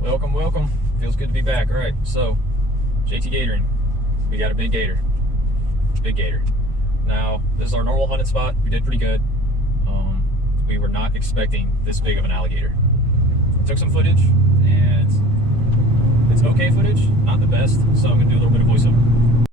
Welcome, welcome. Feels good to be back. All right, so JTgatoring. We got a big gator. Big gator. Now, this is our normal hunting spot. We did pretty good. We were not expecting this big of an alligator. Took some footage, and it's okay footage, not the best, so I'm gonna do a little bit of voiceover.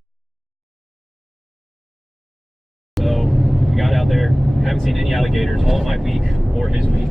So, we got out there, haven't seen any alligators all of my week or his week.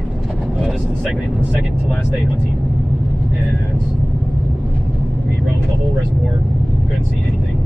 This is the second to last day hunting, and we roamed the whole reservoir, couldn't see anything.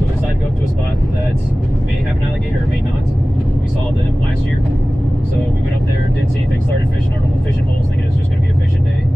So we decided to go up to a spot that may have an alligator or may not. We saw them last year, so we went up there, didn't see anything, started fishing our normal fishing holes, thinking it was just going to be a fishing day.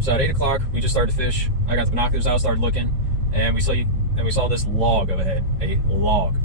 So at 8 o'clock, we just started to fish. I got the binoculars out, started looking, and we saw this log of a head, a log.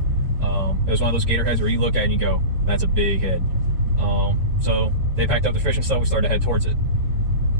It was one of those gator heads where you look at it and you go, that's a big head. So they packed up the fishing stuff, we started to head towards it.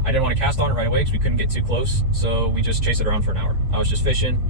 I didn't want to cast on it right away because we couldn't get too close, so we just chased it around for an hour. I was just fishing,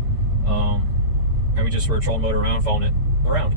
and we just were trolling motor around, following it around.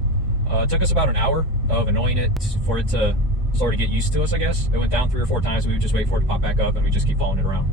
It took us about an hour of annoying it for it to sort of get used to us, I guess. It went down 3 or 4 times, we would just wait for it to pop back up, and we just keep following it around.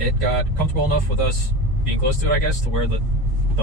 It got comfortable enough with us being close to it, I guess, to where the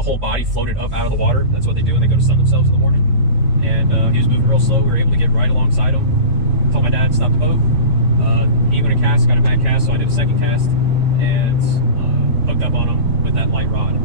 whole body floated up out of the water. That's what they do when they go to sun themselves in the morning. And he was moving real slow. We were able to get right alongside him. Told my dad to stop the boat. He went a cast, got a bad cast, so I did a second cast and hooked up on him with that light rod.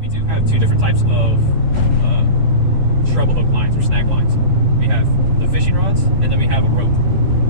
We do have 2 different types of treble hook lines or snag lines. We have the fishing rods, and then we have a rope.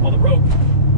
On the rope,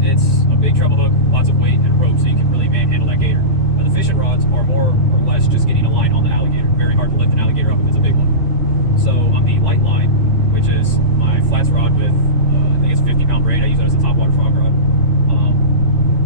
it's a big treble hook, lots of weight, and rope, so you can really manhandle that gator. But the fishing rods are more or less just getting a line on the alligator. Very hard to lift an alligator up if it's a big one. So on the light line, which is my flats rod with, I think it's a 50-pound braid, I use it as a topwater frog rod.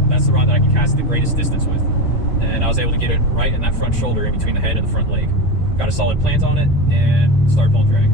That's the rod that I can cast the greatest distance with. And I was able to get it right in that front shoulder in between the head and the front leg. Got a solid plant on it and started pulling drag.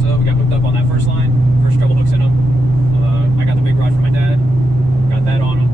So we got hooked up on that first line, first treble hooks in them. I got the big rod from my dad, got that on him.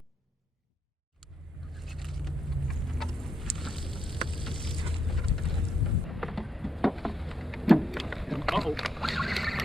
Uh-oh.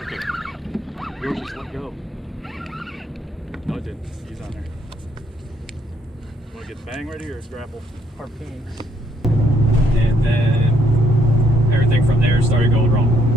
Okay. Yours just let go. No, it didn't. He's on there. Want to get the bang ready or is grapple? Harpoon. And then everything from there started going wrong.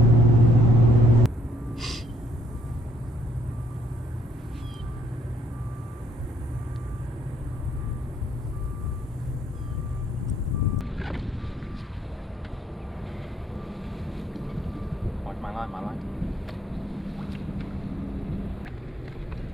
Watch my line,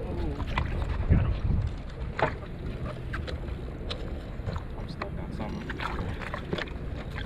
Oh, got him.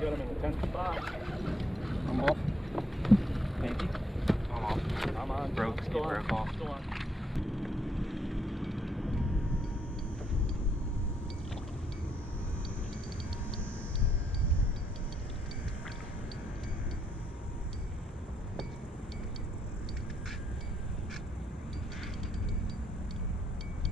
Got him in the 10th spot. I'm off. Thank you. I'm off. I'm on. Broke. Still on. Broke off. Still on.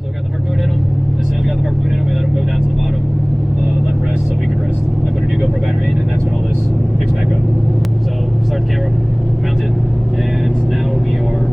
So we got the harpoon in him. As soon as we got the harpoon in him, we let him go down to the bottom, let him rest so we could rest. I put a new GoPro battery in, and that's when all this picks back up. So start the camera, mount it, and now we are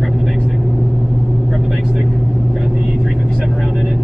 prepping the bank stick. Prep the bank stick, got the 357 round in it,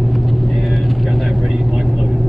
and got that ready, locked and loaded.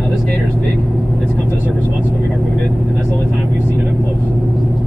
Now this gator is big. It's come to the surface once when we harpooned it, and that's the only time we've seen it up close.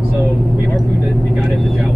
So we harpooned it, we got it in the jowl.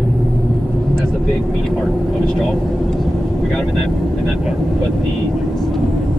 That's the big meaty part of its jaw. We got him in that part. But the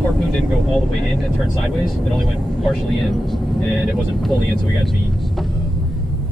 harpoon didn't go all the way in and turn sideways. It only went partially in, and it wasn't fully in, so we got to be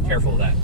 careful of that.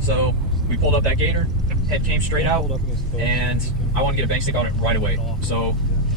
So we pulled up that gator, head came straight out, and I wanted to get a bank stick on it right away. So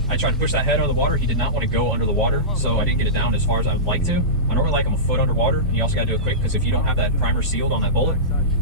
I tried to push that head out of the water. He did not want to go under the water, so I didn't get it down as far as I would like to. I normally like them a foot underwater, and you also got to do it quick, because if you don't have that primer sealed on that bullet,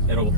it'll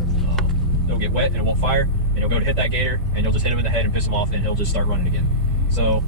get wet and it won't fire, and you'll go to hit that gator, and you'll just hit him in the head and piss him off, and he'll just start running again. So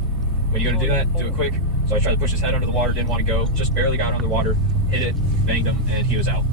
when you go to do that, do it quick. So I tried to push his head under the water, didn't want to go, just barely got under the water, hit it, banged him, and he was out.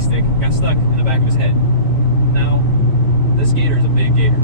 Stick got stuck in the back of his head. Now, this gator is a big gator,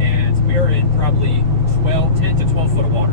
and we are in probably 10 to 12 foot of water.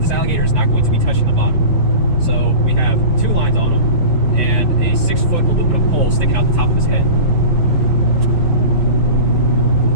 This alligator is not going to be touching the bottom. So we have 2 lines on him and a 6-foot aluminum pole sticking out the top of his head.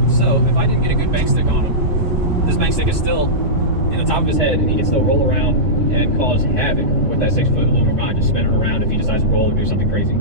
So if I didn't get a good bank stick on him, this bank stick is still in the top of his head, and he can still roll around and cause havoc with that 6-foot aluminum rod just spinning around if he decides to roll or do something crazy.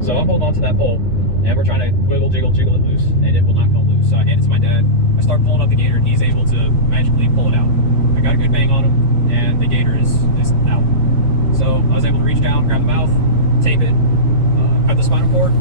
So I'm holding on to that pole, and we're trying to wiggle, jiggle it loose, and it will not come loose. So I hand it to my dad. I start pulling up the gator, and he's able to magically pull it out. I got a good bang on him, and the gator is out. So I was able to reach down, grab the mouth, tape it, cut the spinal cord.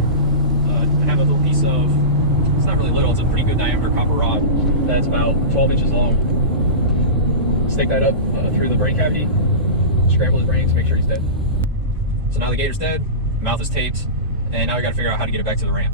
I have a little piece of, it's not really little, it's a pretty good diameter copper rod that's about 12 inches long. Stick that up through the brain cavity, scramble his brains, make sure he's dead. So now the gator's dead, mouth is taped, and now we got to figure out how to get it back to the ramp.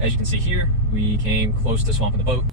As you can see here, we came close to swamping the boat.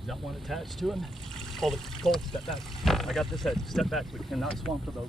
Is that one attached to him? Hold it, Cole, step back. I got this head, step back. We cannot swamp the boat.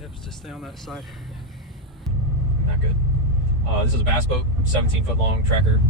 Yep, just stay on that side. Not good. This is a bass boat, 17-foot long tracker.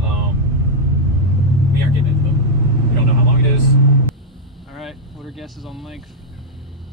We aren't getting into the boat. We don't know how long it is. All right, what are guesses on length?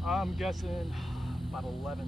I'm guessing about 11.6.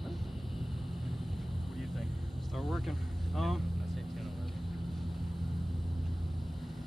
What do you think? Start working. I say 10, 11.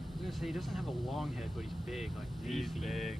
I was gonna say he doesn't have a long head, but he's big, like He's beefy. big.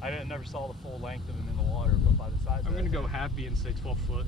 I never saw the full length of him in the water, but by the size of I'm gonna go happy and say 12 foot.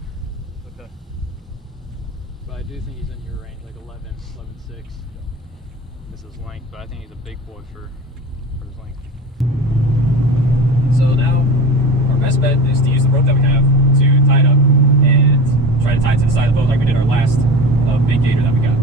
Okay. But I do think he's in your range, like 11.6. This is length, but I think he's a big boy for his length. So now our best bet is to use the rope that we have to tie it up and try to tie it to the side of the boat like we did our last big gator that we got.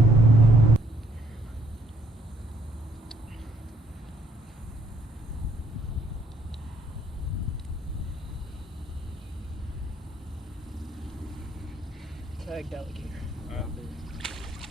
Tagged alligator. There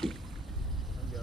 we go.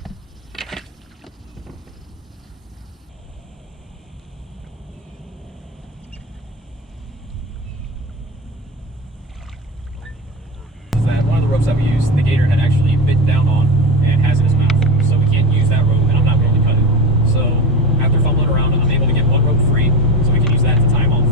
That one of the ropes that we used, the gator had actually bitten down on and has in his mouth. So we can't use that rope, and I'm not willing to cut it. So after fumbling around, I'm able to get one rope free so we can use that to tie him off.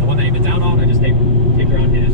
The one that he bit down on, I just taped around his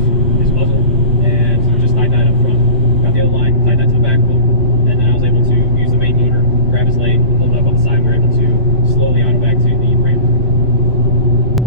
muzzle, and so just tied that up front. Got the other line, tied that to the back of him, and then I was able to use the main motor, grab his leg, hold it up on the side. We were able to slowly auto back to the ramp.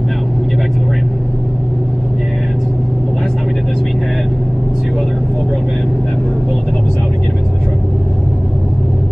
Now, we get back to the ramp. And the last time we did this, we had 2 other full-grown men that were willing to help us out and get him into the truck.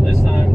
This time,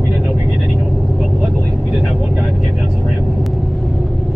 we didn't know we could get any help. But luckily, we did have one guy who came down to the ramp.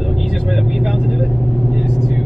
The easiest way that we found to do it is to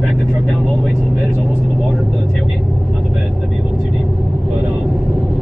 back the truck down all the way till the bed is almost in the water, the tailgate, not the bed, that'd be a little too deep. But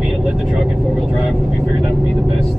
being able to lift the truck in 4-wheel drive, we figured that would be the best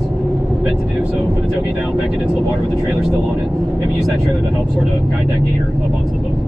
bet to do. So put the tailgate down, back it into the water with the trailer still on it, and we use that trailer to help sort of guide that gator up onto the boat,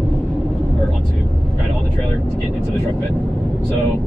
or guide it on the trailer to get into the truck bed. So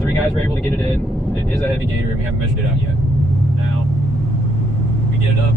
3 guys were able to get it in. It is a heavy gator, and we haven't measured it out yet. Now we get it up.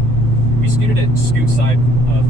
We scooted it scoot side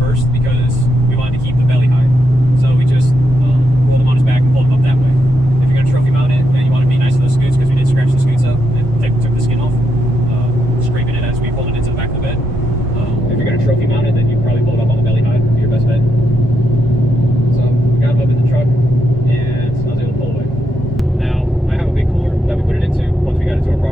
first because we wanted to keep the belly high. So we just rolled him on his back and pulled him up that way. If you're going to trophy mount it, and you want to be nice to those scoots, because we did scratch the scoots up and took the skin off, scraping it as we pulled it into the back of the bed. If you're going to trophy mount it, then you probably pull it up on the belly high, would be your best bet. So we got him up in the truck, and I was able to pull away. Now, I have a big cooler that we put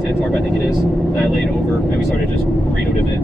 10 tarp, I think it is, that I laid over, and we started just burritoed him in.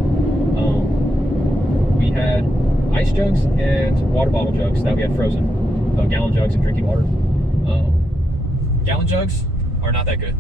We had ice jugs and water bottle jugs that we had frozen, gallon jugs and drinking water. Gallon jugs are not that good.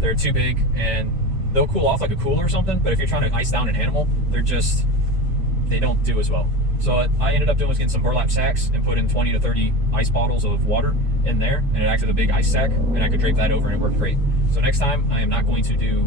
They're too big, and they'll cool off like a cooler or something, but if you're trying to ice down an animal, they don't do as well. So I ended up doing was getting some burlap sacks and put in 20 to 30 ice bottles of water in there, and it acted as a big ice sack, and I could drape that over, and it worked great. So next time, I am not going to do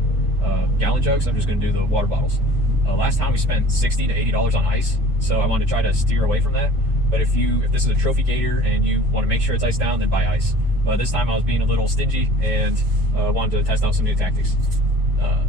gallon jugs. I'm just going to do the water bottles. Last time we spent $60 to $80 on ice, so I wanted to try to steer away from that. But if this is a trophy gator and you want to make sure it's iced down, then buy ice. This time I was being a little stingy and wanted to test out some new tactics.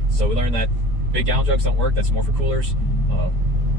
So we learned that big gallon jugs don't work. That's more for coolers.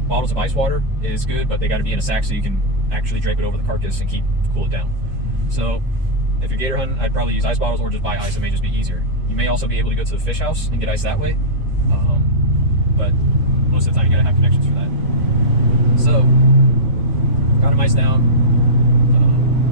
Bottles of ice water is good, but they got to be in a sack so you can actually drape it over the carcass and cool it down. So if you're gator hunting, I'd probably use ice bottles or just buy ice. It may just be easier. You may also be able to go to the fish house and get ice that way, but most of the time you gotta have connections for that. So got him iced down,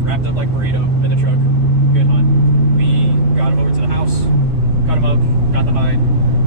wrapped up like burrito in the truck. Good hunt. We got him over to the house, cut him up, got the hide.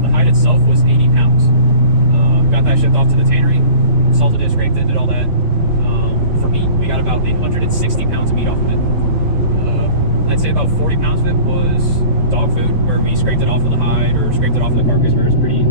The hide itself was 80 pounds. Got that shipped off to the tannery, salted it, scraped it, did all that. For meat, we got about 860 pounds of meat off of it. I'd say about 40 pounds of it was dog food, where we scraped it off of the hide or scraped it off of the carcass, where it was pretty, it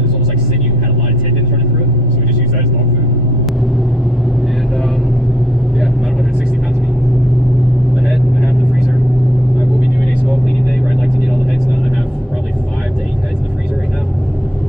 was almost like sinew, had a lot of tendons running through it, so we just used that as dog food. And yeah, about 160 pounds of meat. The head, I have in the freezer. I will be doing a skull cleaning day where I'd like to get all the heads done. I have probably 5 to 8 heads in the freezer right now,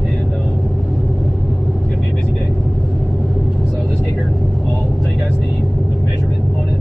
and it's gonna be a busy day. So this gator, I'll tell you guys the measurement on it.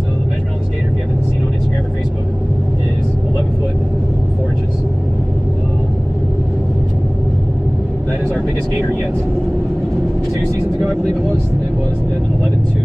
So the measurement on this gator, if you haven't seen on Instagram or Facebook, is 11 foot 4 inches. That is our biggest gator yet. 2 seasons ago, I believe it was an 11.2,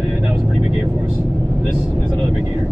and that was a pretty big gator for us. This is another big gator.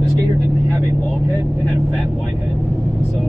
This gator didn't have a long head; it had a fat, wide head. So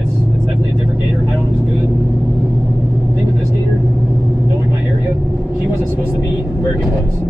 it's definitely a different gator. Hide on was good. The thing with this gator, knowing my area, he wasn't supposed to be where he was.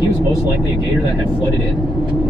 He was most likely a gator that had flooded in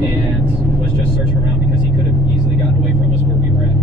and was just searching around, because he could have easily gotten away from us where we were at.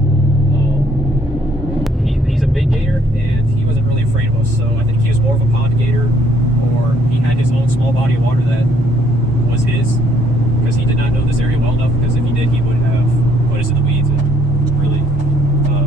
He's a big gator, and he wasn't really afraid of us, so I think he was more of a pond gator, or he had his own small body of water that was his, because he did not know this area well enough, because if he did, he would have put us in the weeds and really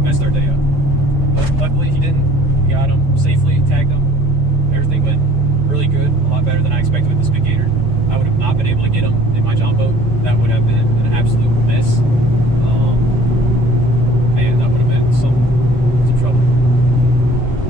messed our day up. But luckily he didn't. We got him safely, tagged him. Everything went really good, a lot better than I expected with this big gator. I would have not been able to get him in my John boat. That would have been an absolute mess. Man, that would have been some trouble.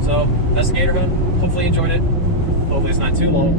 So that's the gator hunt. Hopefully you enjoyed it. Hopefully it's not too long.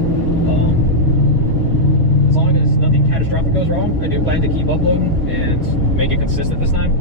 As long as nothing catastrophic goes wrong, I do plan to keep uploading and make it consistent this time.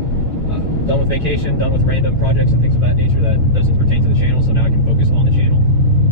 Done with vacation, done with random projects and things of that nature that doesn't pertain to the channel, so now I can focus on the channel,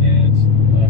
and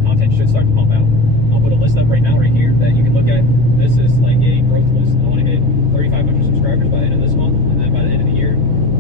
content should start to pump out. I'll put a list up right now, right here, that you can look at. This is like a growth list. I want to hit 3,500 subscribers by the end of this month, and then by the end of the year,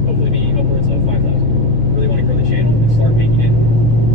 hopefully be upwards of 5,000. Really want to grow the channel and start making it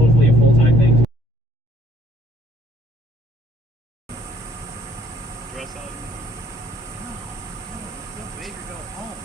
hopefully a full-time thing. Dress out.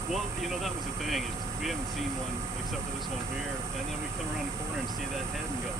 Well, you know, that was the thing, is we haven't seen one except for this one here, and then we come around the corner and see that head and go,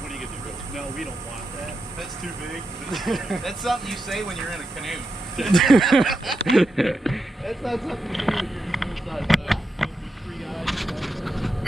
what are you gonna do? No, we don't want that. That's too big. That's something you say when you're in a canoe. That's not something you do when you're